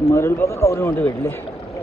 मरल बघा कवरे मोठे भेटले.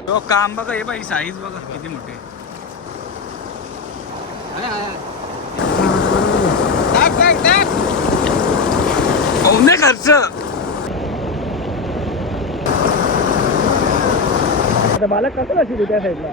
तो काम बघा, हे बाई साईज बघा किती मोठे. पाहुणे खर्च. आता बालक कसं असेल त्या साईडला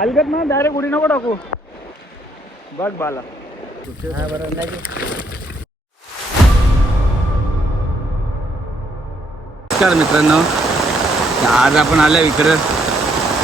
अलगत ना, डायरेक्ट उडी नको टाकू. बघ बाला बरं नाही. नमस्कार मित्रांनो, आज आपण आलो इकडं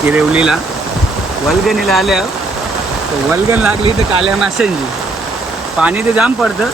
किरेवलीला वल्गणीला आल्या. तर वल्गण लागली तर काल्या माशांची. पाणी ते जाम पडतं,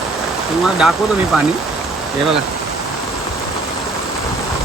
तुम्हाला दाखवतो मी पाणी. हे बघा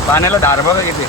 पाण्याला धार बघा किती,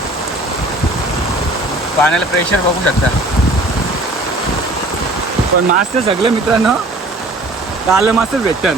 पाण्याला प्रेशर बघू शकता. पण मास तर सगळं मित्रांनो कालं मासच भेटतं.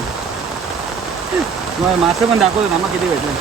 मग मासं पण दाखवतो ना मग किती भेटलं.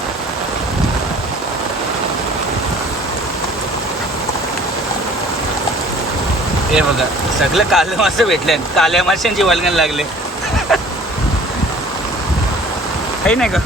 हे बघा सगळं कालं मासं भेटले, काल्या माशांची वल्गण लागले. हे नाही का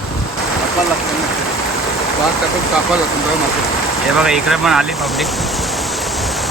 हे बघा इकडे पण आली पब्लिक.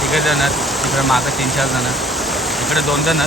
तिकडे जण, इकडे मागं 3-4 जण, इकडे 2 जण.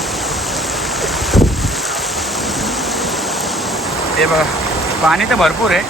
हे बघा पाणी तर भरपूर आहे,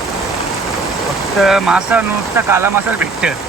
फक्त मासा नुसता काला मासाच भेटतं.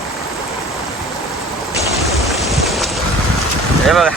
हे बघा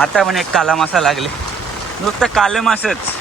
आता पण एक काला मासा लागले, नुसतं कालं मासच.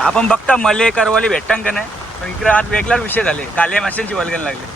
आपण बघता मले करवाली भेटतं का नाही, पण इकडे आज वेगळाच विषय झाले, काल्या माशांची वल्गण लागले.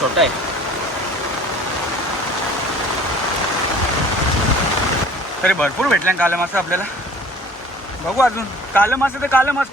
छोटा आहे तरी भरपूर भेटल्या कालं मासा आपल्याला. बघू अजून कालं मासा तर कालं मास,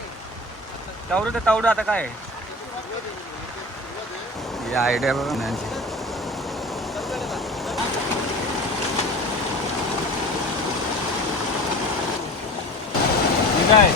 तावडं तर तावडं. आता काय या आयडिया बघा यांची. काय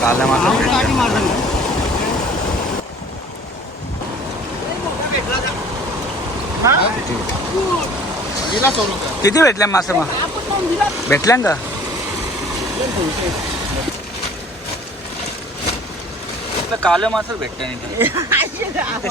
काला मासा किती भेटल्या मासा मग भेटल्या का? कालं मासच भेटतं नाही.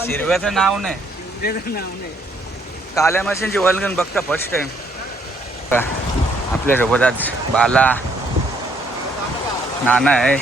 शिरव्याचं नाव नाही, काल्या माशांची वल्गण बघता फर्स्ट टाइम. आपल्यासोबत आज बाला, नाना आहे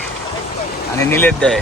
आणि निलेश आहे.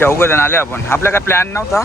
4 जण आले आपण. आपला काय प्लॅन नव्हता,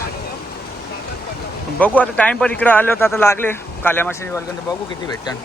बघू आता टाइम पण इकडे आले होतं. आता लागले काल्या माशांची वल्गण, तर बघू किती भेटतात.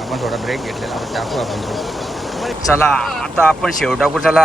आपण थोडा ब्रेक घेतलेला, आता टाकू आपण. चला आता आपण शेव टाकू. चला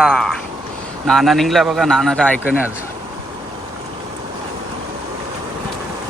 नाना निघला बघा, नाना काय ऐकणे आज.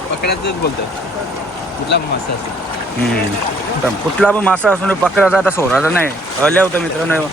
पकड्याच बोलतात कुठला मासा असेल. कुठला पण मासा असून पकडायचा, आता सोडायचा नाही. आल्या होतं मित्रांनो.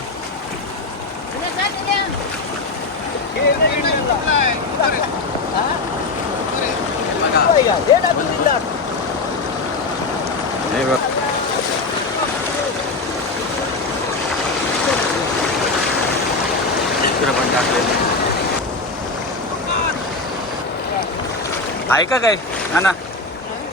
आहे का काय नाना,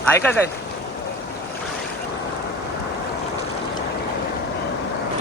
आहे का काय?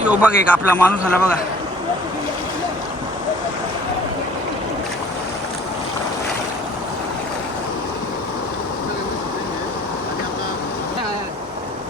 यो बघ एक आपला माणूस आला बघा.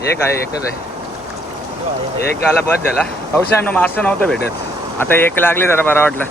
एक आहे, एकच आहे. एक आला बस झाला. हौशानं मास्तर नव्हतं भेटत, आता एक लागली, जरा बरा वाटलं.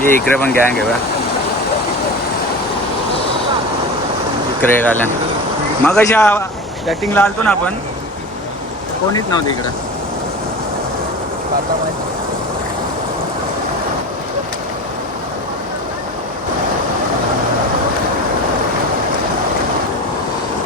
ये इकडे पण गँग आहे बा. इकडे आल्या मग अशा कटिंगला आलतो ना आपण, कोणीच नव्हतं इकडं.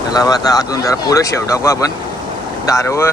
त्याला आता अजून जरा पुढे शेव टाकू आपण. दारवळ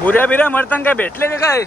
बुऱ्या बिऱ्या मरताना काय भेटले का काय?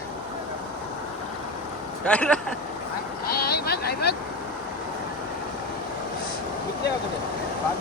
कसं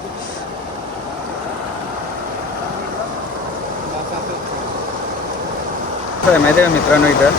आहे माहिती आहे का मित्रांनो, इथं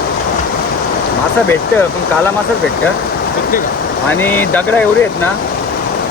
मासा भेटतं पण काला मासाच भेटतं आणि दगडा एवढी आहेत ना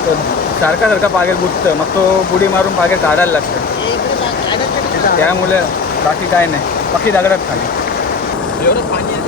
तर सारखा पागेर बुडतं, मग तो बुडी मारून पागेर काढायला लागतं. त्यामुळे बाकी काय नाही, बाकी दगडात खाली एवढं पाणी आहे.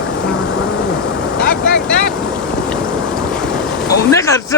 पाहुणे खर्च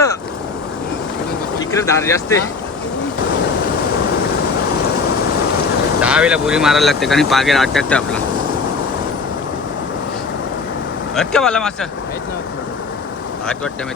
इकडे धार जास्त आहे. 10 वेळेला बुरी मारायला लागते कारण पागेर आत टाकतं आपला. का मला मासा हात वाटतं मी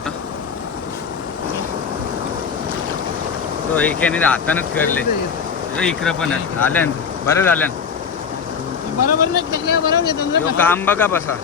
तो एकाने हातानच करले. इकडं पण आल्यान बरं झाल्यान. बरोबर नाही बरोबर यो काम बघा बसा,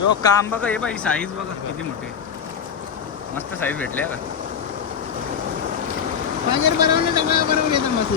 यो काम बघा. हे बाई साईज बघा किती मोठी, मस्त साईज भेटली का. पागेर बरोबर नाही बरोबर येतं मासे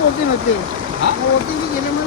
वोटिंग होते. वोटिंग गेले मग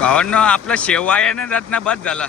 भावांनो आपला शेवायाने जात ना बस झाला.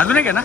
अजून एक आहे ना.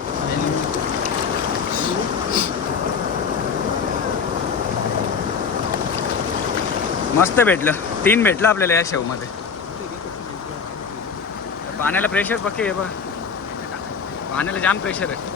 मस्त भेटलं, 3 भेटलं आपल्याला या शेवमध्ये. पाण्याला प्रेशर पक्के आहे बघा, पाण्याला जाम प्रेशर आहे.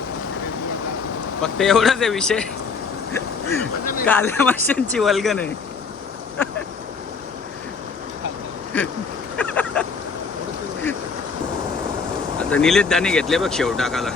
फक्त एवढंच आहे विषय, काल्या माशांची वल्गन आहे. आता निलेश दाने घेतले बघ शेव टाकाला.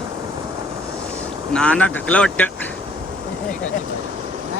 नाना ठकलं वाटतं.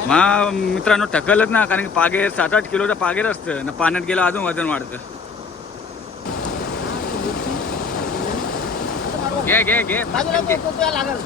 मग मित्रांनो ठकलच ना, कारण की पागेर 7-8 किलोचा पागेर असतं ना, पाण्यात गेलं अजून वजन वाढतं. घे घे घे. लागल.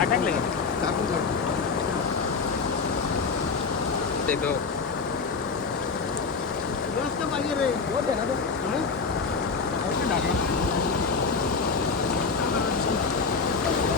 अटकले जास्त पागेर आहे.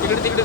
तिकडे तिकडे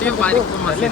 ते बारीक पण मासे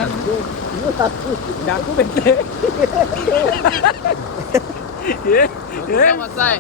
डाकू भेटले. मासा आहे.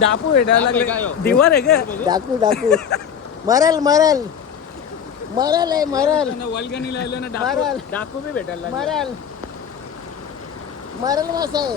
डाकू भेटायला लागले. दिवार आहे का. डाकू मरल आहे मरल. वल्गनी लावलं ना माराल. डाकू बी भेटायला लागले. मरल मासा आहे.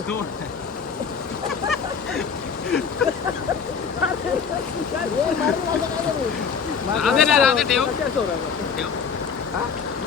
राहते ठेव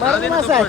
मरल मासा आहे.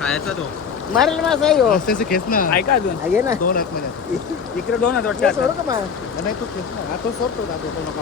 खायचा तो मरल मासा आहे. रस्त्याचे केस ना ऐका अजून आहे ना 2 हात महिन्यात इकडे 2 सोडू वाटतं. का मग? नाही तो केस ना हा तो सोडतो ना तो नको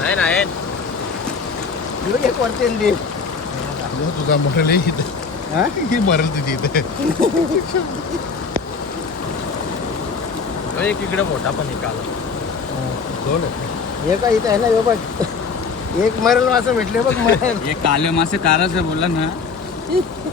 आहे ना आहे. हे करते दे. आपलं तुझा मरल इथं ही मरल तुझी इथे एक इकडे मोठा पण निकाल. 2 आहेत. हे का इथं आहे ना हे बघ, एक मरल मासा भेटले बघ. मरल हे काले मासे काराचं बोलला ना,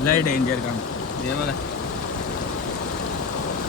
लय डेंजर काम. हे बघा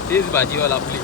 तीच भाजीवाला आपली.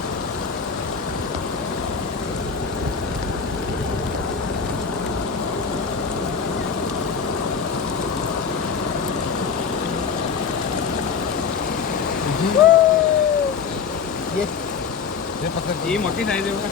हे पकड. ही मोठी साईज आहे बघा,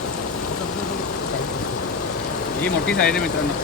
ही मोठी साईज आहे मित्रांनो.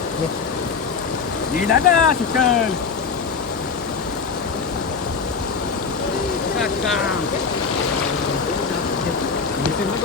ही दादा सुटल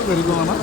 घरी जाऊ ना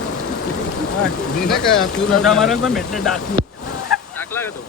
नाही का तुला मारायला पण भेटले. डाकू टाकला का तो.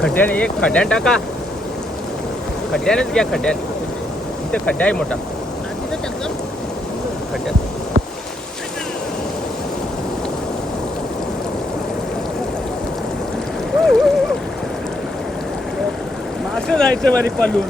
खड्ड्याने एक खड्ड्याने टाका. खड्ड्यानेच घ्या. खड्ड्याने इथे खड्डा आहे मोठा. खड्ड्यात कसं जायचं बरी पालून.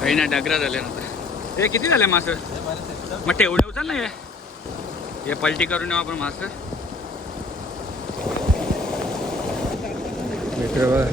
काही ना डगरा झाले ना. हे किती झाले मास? मग तेवढे उचल ना हे पलटी करून येऊ आपण मास. मित्र बघा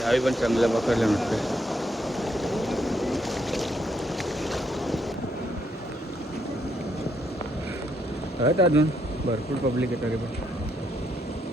यावेळी पण चांगलं पकडलं नसतं. आहेत अजून भरपूर पब्लिक येतं रे. पण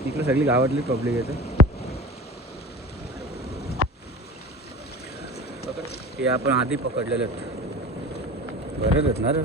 इकडे सगळी गावातली पब्लिक येतं. हे आपण आधी पकडलेले आहेत. बरेच आहेत ना रे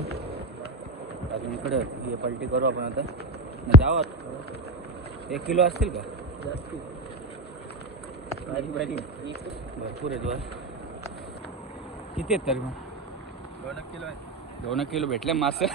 अजून इकडे. हे पलटी करू आपण आता. जाऊ 1 किलो असतील का? भरपूर आहेत. किती आहेत तरी मग? 2 किलो आहे. 2 किलो भेटले मासे.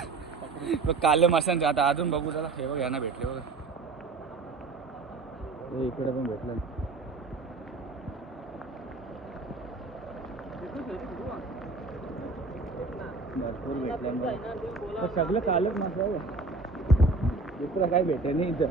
काले माशांचे आता अजून बघू त्याला. हे बघ यांना भेटले बघा. हे इकडे पण भेटलं. भरपूर भेटलं. सगळं कालच मासे आहे. दुसरं काय भेटे नाही इथं.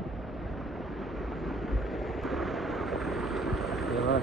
तेव्हा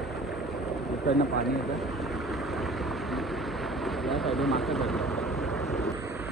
इकडनं पाणी येतं. या साईडला मासे भेटलं.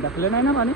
ढकलं नाही ना पाणी.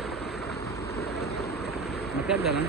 मग त्यात झालं ना.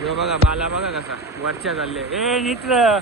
तेव्हा बघा बाला बघा कसा वरच्या चालले. ए मित्र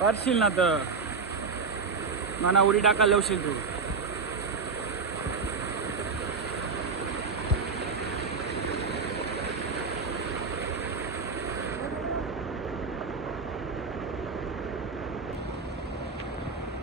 करशील ना तर मला उडी टाकायला लावशील तू.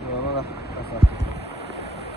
बघा कसा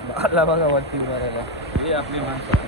बाला बघा वरती मारायला. हे आपली माणसं.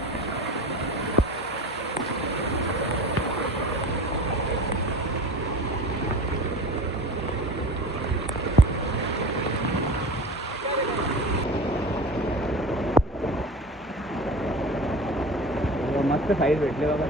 मस्त साईज भेटले बाबा.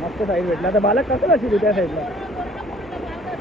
मस्त साईज भेटला. आता बालक कसं असेल त्या साईडला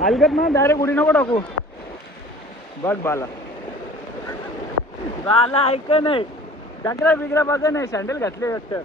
अलगत ना. डायरेक्ट उडी नको टाकू. बघ बाला बाला ऐक नाही. दगडा बिगडा बघा नाही. सँडल घातले असतं.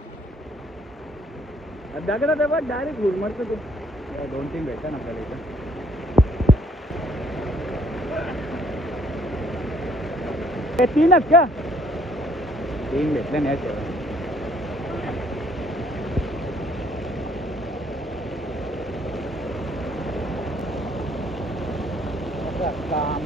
दगडा ते बघ डायरेक्ट घुरमरतं ते. 2-3 भेटता ना आपल्याला इथं. हे 3च का? 3 भेटले नाही तेव्हा.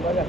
बघा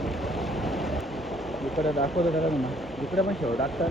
इकडे दाखवतो त्याला म्हणा. इकडे पण शेव टाकतात.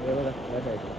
हे बघा या साईडला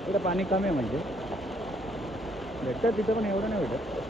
इकडे पाणी कमी आहे. म्हणजे भेटतात तिथं पण एवढं नाही भेटत.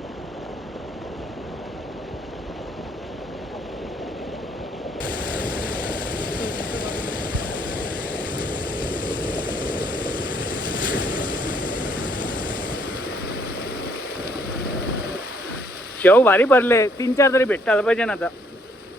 शेव भारी पडले. 3-4 तरी भेटतात पाहिजे ना. आता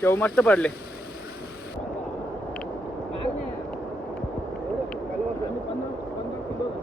शेव मस्त पडले.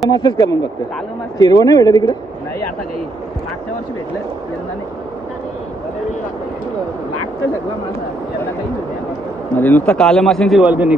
मासच का मग फक्त चिरवं नाही भेटत तिकडे? नाही आता काही मागच्या वर्षी भेटलं. यंदा नाही. मागचं सगळं मासा यंदा काही नाही. म्हणजे नुसतं काल्या माशांची वर्गणी.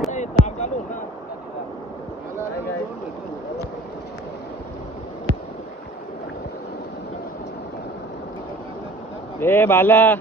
ए बाला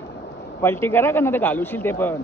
पलटी करा का ना ते घालूशील ते पण.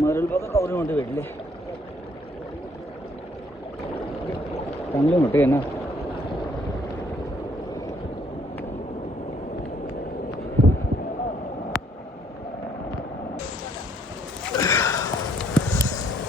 मरल बघा कवरे मोठे भेटले. चांगले मोठे आहे ना.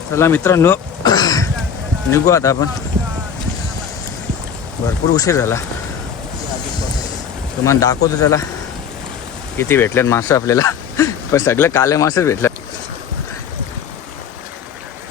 चला मित्रांनो निघू आता आपण. भरपूर उशीर झाला. तुम्हाला दाखवतो त्याला किती भेटल्यात मासे आपल्याला. पण सगळे काले मासेच भेटले.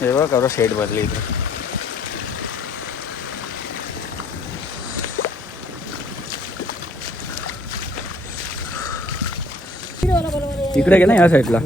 हे बघा कवरा शेड भरली इथे. इकडे गेला या साईडला.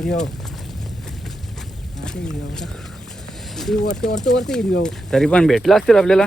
तरी पण भेटला असतील आपल्याला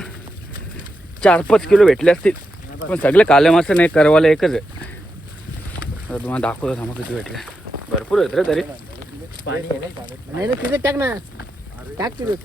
4-5 किलो भेटले असतील. पण सगळे काले मासे नाही. करवाला एकच आहे. आता तुम्हाला दाखवतो थांबा किती भेटले. भरपूर आहेत रे तरी. नाही तिथे टाक ना. टाक तिथे.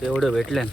तेवढं भेटलं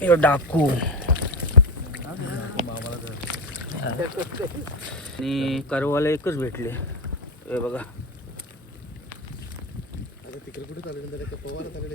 एवढं डाकू आणि करवाला एकच भेटले हे बघा. तिकडे कुठे चालले पवार चालले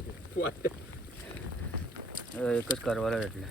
एकच करवाला भेटले.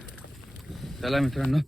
चला मित्रांनो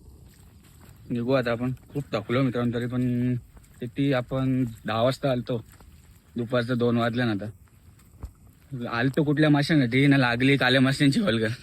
निघू आता आपण. खूप थकलो मित्रांनो, तरी पण किती आपण 10 वाजता आलतो, दुपारचं 2 वाजल्या ना. आता आलतो कुठल्या माशांसाठी ना लागली काल्या माशांची वल्गन.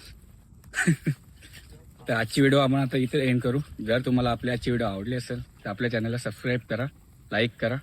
तर आजची व्हिडिओ आपण आता इथे एंड करू. जर तुम्हाला आपली आजची व्हिडिओ आवडली असेल तर आपल्या चॅनलला सबस्क्राईब करा, लाईक करा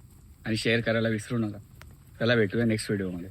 आणि शेअर करायला विसरू नका. चला भेटूया नेक्स्ट व्हिडिओमध्ये.